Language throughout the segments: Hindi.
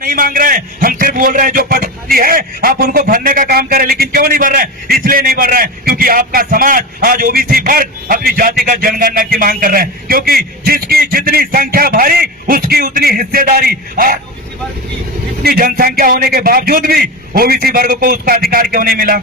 नहीं मांग रहे हैं, हम सिर्फ बोल रहे हैं जो पद खाली है आप उनको भरने का काम करें। लेकिन क्यों नहीं भर रहे हैं? इसलिए नहीं भर रहे हैं क्योंकि आपका समाज आज ओबीसी वर्ग अपनी जातिगत जनगणना की मांग कर रहे हैं, क्योंकि जिसकी जितनी संख्या भारी उसकी उतनी हिस्सेदारी। आज ओबीसी वर्ग की इतनी जनसंख्या होने के बावजूद भी ओबीसी वर्ग को उसका अधिकार क्यों नहीं मिला?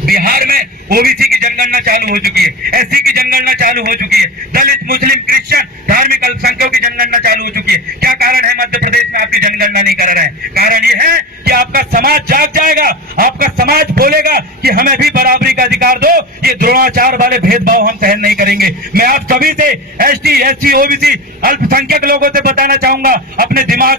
बिहार में ओबीसी की जनगणना चालू हो चुकी है, एससी की जनगणना चालू हो चुकी है, दलित, मुस्लिम, क्रिश्चियन, धार्मिक अल्पसंख्यकों की जनगणना चालू हो चुकी है। क्या कारण है मध्य प्रदेश में आपकी जनगणना नहीं कर रहे हैं? कारण यह है कि आपका समाज जाग जाएगा, आपका समाज बोलेगा कि हमें भी बराबरी का अधिकार दो। ये द्रोणाचार वाले भेदभाव हम सहन नहीं करेंगे। मैं आप सभी से एसटी, एससी, ओबीसी, अल्पसंख्यक लोगों से बताना चाहूंगा, अपने दिमाग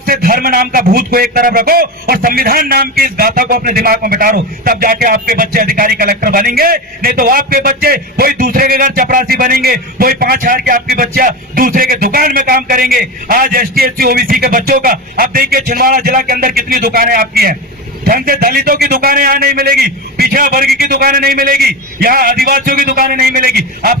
से धर्म नाम का भूत को एक तरफ रखो और संविधान नाम की इस गाथा को अपने दिमाग में बिठाओ, तब जाके आपके बच्चे अधिकारी कलेक्टर बनेंगे। नहीं तो आपके बच्चे कोई दूसरे के घर चपरासी बनेंगे, कोई 5,000 के आपकी बच्चा दूसरे के दुकान में काम करेंगे। आज एसटी, एससी, ओबीसी के बच्चों का अब देखिए छिंदवाड़ा जिला के अंदर कितनी दुकानें आपकी हैं। ढंग से दलितों की दुकानें यहाँ नहीं मिलेगी, पिछड़ा वर्ग की दुकानें नहीं मिलेगी, यहाँ आदिवासियों की दुकानें नहीं मिलेगी। आप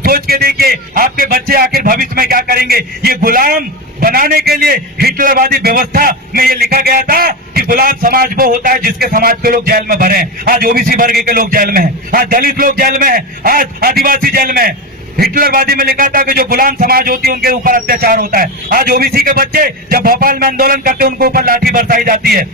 सोच के देखिए आपके बच्चे आखिर भविष्य में क्या करेंगे। ये गुलाम बनाने के लिए हिटलरवादी व्यवस्था में ये लिखा गया था कि गुलाम समाज वो होता है जिसके समाज के लोग जेल में भरे हैं। आज ओबीसी वर्ग के लोग जेल में हैं, आज दलित लोग जेल में हैं, आज आदिवासी जेल में हैं। हिटलरवादी में लिखा था कि जो गुलाम समाज होती है उनके ऊपर अत्याचार होता है। आज ओबीसी के बच्चे जब भोपाल में आंदोलन करते हैं उनके ऊपर लाठी बरसाई जाती है,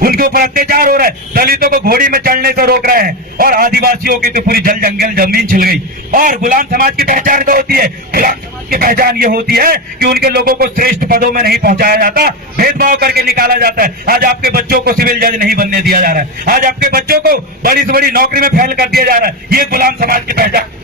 उनके ऊपर अत्याचार हो रहा है, दलितों को घोड़ी में चढ़ने से रोक रहे हैं और आदिवासियों की तो पूरी जल जंगल जमीन छिल गई। और गुलाम समाज की पहचान क्या होती है? गुलाम समाज की पहचान ये होती है कि उनके लोगों को श्रेष्ठ पदों में नहीं पहुंचाया जाता, भेदभाव करके निकाला जाता है। आज आपके बच्चों को सिविल जज नहीं बनने दिया जा रहा है, आज आपके बच्चों को बड़ी से बड़ी नौकरी में फेल कर दिया जा रहा है। ये गुलाम समाज की पहचान।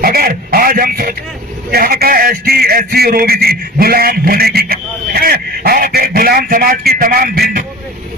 अगर आज हम सोचें यहाँ का एसटी, एससी और ओबीसी गुलाम होने की है, आप एक गुलाम समाज की तमाम बिंदु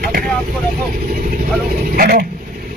अपने आप को रखो, हेलो,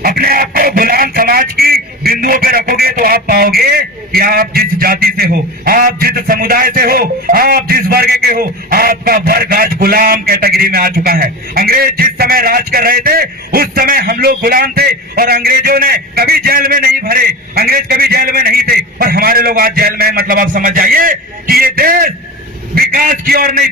अपने आप को गुलाम समाज की बिंदुओं पे रखोगे तो आप पाओगे कि आप जिस जाति से हो, आप जिस समुदाय से हो, आप जिस वर्ग के हो, आपका वर्ग आज गुलाम कैटेगरी में आ चुका है। अंग्रेज जिस समय राज कर रहे थे उस समय हम लोग गुलाम थे और अंग्रेजों ने कभी जेल में नहीं भरे, अंग्रेज कभी जेल में नहीं थे और हमारे लोग आज जेल में। मतलब आप समझ जाइए कि ये देश विकास की ओर नहीं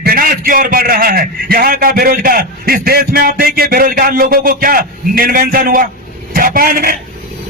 विनाश की ओर बढ़ रहा है। यहाँ का बेरोजगार, इस देश में आप देखिए बेरोजगार लोगों को क्या इन्वेंशन हुआ।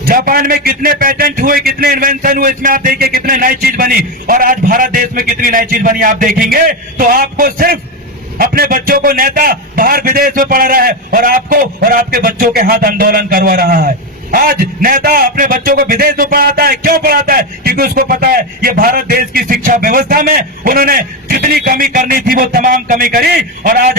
जापान में कितने पेटेंट हुए, कितने इन्वेंशन हुए, इसमें आप देखिए कितने नई चीज बनी। और आज भारत देश में कितनी नई चीज बनी आप देखेंगे तो आपको सिर्फ अपने बच्चों को नेता बाहर विदेश में पढ़ा रहा है और आपको और आपके बच्चों के हाथ आंदोलन करवा रहा है। आज नेता अपने बच्चों को विदेश में पढ़ाता है, क्यों पढ़ाता है? क्योंकि उसको पता है ये भारत देश की शिक्षा व्यवस्था में उन्होंने जितनी कमी करनी थी वो तमाम कमी करी। और आज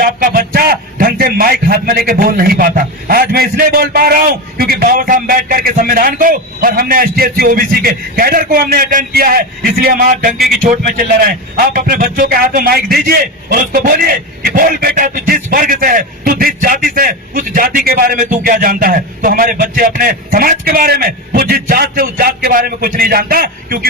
आपका बच्चा ढंग से माइक हाथ में लेके बोल नहीं पाता। आज मैं इसलिए बोल पा रहा हूँ क्योंकि बाबा साहब अम्बेडकर के संविधान को और हमने एसटी, एससी, ओबीसी के कैडर को हमने अटेंड किया है, इसलिए हम आज डंके की चोट में चिल्ला रहे हैं। आप अपने बच्चों के हाथ में माइक दीजिए और उसको बोलिए कि बोल बेटा, तू जिस वर्ग से है, तू जिस जाति से है, उस जाति के बारे में तू क्या जानता है। तो हमारे बच्चे अपने समाज के बारे में, वो जिस जात से उस जात के बारे में कुछ नहीं जानता, क्योंकि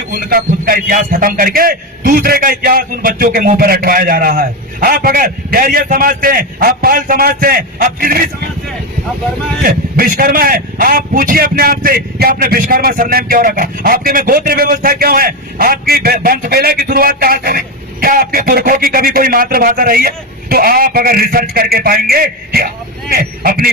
उनका खुद का इतिहास खत्म करके दूसरे का इतिहास उन बच्चों के मुंह पर रटवाया जा रहा है। आप अगर बैरियर समाज से हैं, आप पाल समाज से हैं, आप किसी समाज से हैं, आप वर्मा है, विश्वकर्मा है, आप पूछिए अपने आप से कि आपने विश्वकर्मा सरनेम क्यों रखा, आपके में गोत्र व्यवस्था क्यों है, आपकी वंश बेला की शुरुआत कहां से है, क्या आपके पुरखों की कभी कोई मातृभाषा रही है? तो आप अगर रिसर्च करके पाएंगे कि आपने अपनी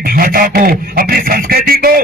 भाषा को, अपनी संस्कृति को,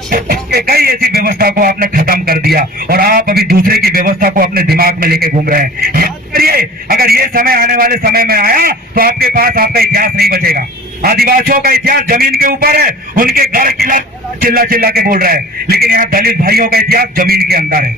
कई ऐसी व्यवस्था को आपने खत्म कर दिया और आप अभी दूसरे की व्यवस्था को अपने दिमाग में लेके घूम रहे हैं। याद करिए, अगर ये समय आने वाले समय में आया तो आपके पास आपका इतिहास नहीं बचेगा। आदिवासियों का इतिहास जमीन के ऊपर है, उनके घर किला चिल्ला चिल्ला के बोल रहा है, लेकिन यहाँ दलित भाइयों का इतिहास जमीन के अंदर है।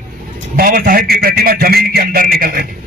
बाबा साहेब की प्रतिमा जमीन के अंदर निकल रही है,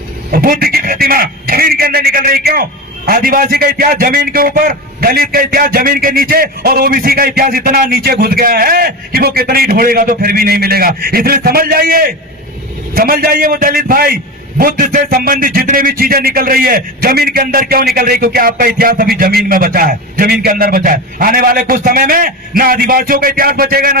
बुद्ध की प्रतिमा जमीन के अंदर निकल रही। क्यों? आदिवासी का इतिहास जमीन के ऊपर, दलित का इतिहास जमीन के नीचे और ओबीसी का इतिहास इतना नीचे घुस गया है कि वो कितना ही ढूंढेगा तो फिर भी नहीं मिलेगा। इसलिए समझ जाइए वो दलित भाई, बुद्ध से संबंधित जितने भी चीजें निकल रही है जमीन के अंदर क्यों निकल रही? क्योंकि आपका इतिहास अभी जमीन में बचा है, जमीन के अंदर बचा है। आने वाले कुछ समय में ना आदिवासियों का इतिहास बचेगा, ना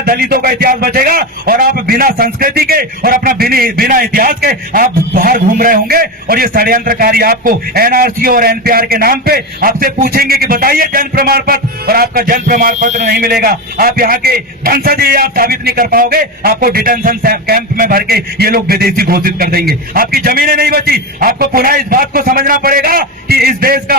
दलितों का इतिहास बचेगा और आप बिना संस्कृति के और अपना बिना इतिहास के आप बाहर घूम रहे होंगे। और ये षड्यंत्रकारी आपको एनआरसी और एनपीआर के नाम पे आपसे पूछेंगे कि बताइए जन्म प्रमाण पत्र, और आपका जन्म प्रमाण पत्र नहीं मिलेगा। आप यहाँ के वंशज ये आप साबित नहीं कर पाओगे, आपको डिटेंशन कैंप में भर के ये लोग विदेशी घोषित कर देंगे। आपकी जमीन जमीनें नहीं बची। आपको पुनः इस बात को समझना पड़ेगा कि इस देश का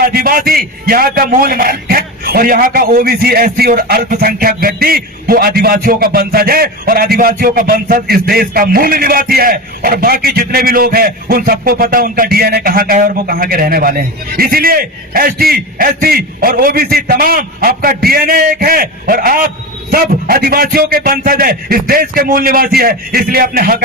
आदिवासी यहाँ का मूल मालिक है और यहाँ का ओबीसी, एससी और अल्पसंख्यक व्यक्ति वो आदिवासियों का वंशज है और आदिवासियों का वंशज इस देश का मूल निवासी है। और बाकी जितने भी लोग हैं उन सबको पता उनका डीएनए कहाँ का है और वो कहाँ के रहने वाले हैं। इसीलिए एसटी, एससी और ओबीसी तमाम आपका डीएनए एक है और आप सब आदिवासियों के वंशज है, इस देश के मूल निवासी है। इसलिए अपने हक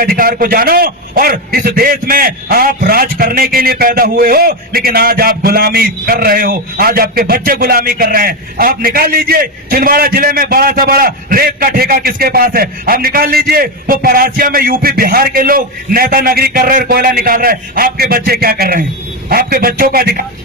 अधिकार को जानो और इस देश में आप राज करने के लिए पैदा हुए हो, लेकिन आज आप गुलामी कर रहे हो, आज आपके बच्चे गुलामी कर रहे हैं। आप निकाल लीजिए छिंदवाड़ा जिले में बड़ा सा बड़ा रेत का ठेका किसके पास है, आप निकाल लीजिए। वो परासिया में यूपी बिहार के लोग नेता नगरी कर रहे हैं, कोयला निकाल रहे हैं, आपके बच्चे क्या कर रहे हैं? आपके बच्चों का अधिकार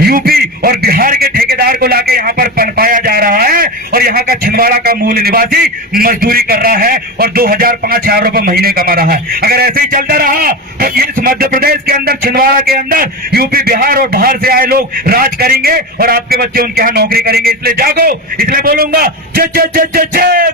यूपी और बिहार के ठेकेदार को लाके यहाँ पर पनपाया जा रहा है और यहाँ का छिंदवाड़ा का मूल निवासी मजदूरी कर रहा है और 2,000-5,000 रुपए महीने कमा रहा है। अगर ऐसे ही चलता रहा तो इस मध्य प्रदेश के अंदर, छिंदवाड़ा के अंदर यूपी, बिहार और बाहर से आए लोग राज करेंगे और आपके बच्चे उनके यहाँ नौकरी करेंगे। इसलिए जागो, इसलिए बोलूंगा जय जय जय जय जय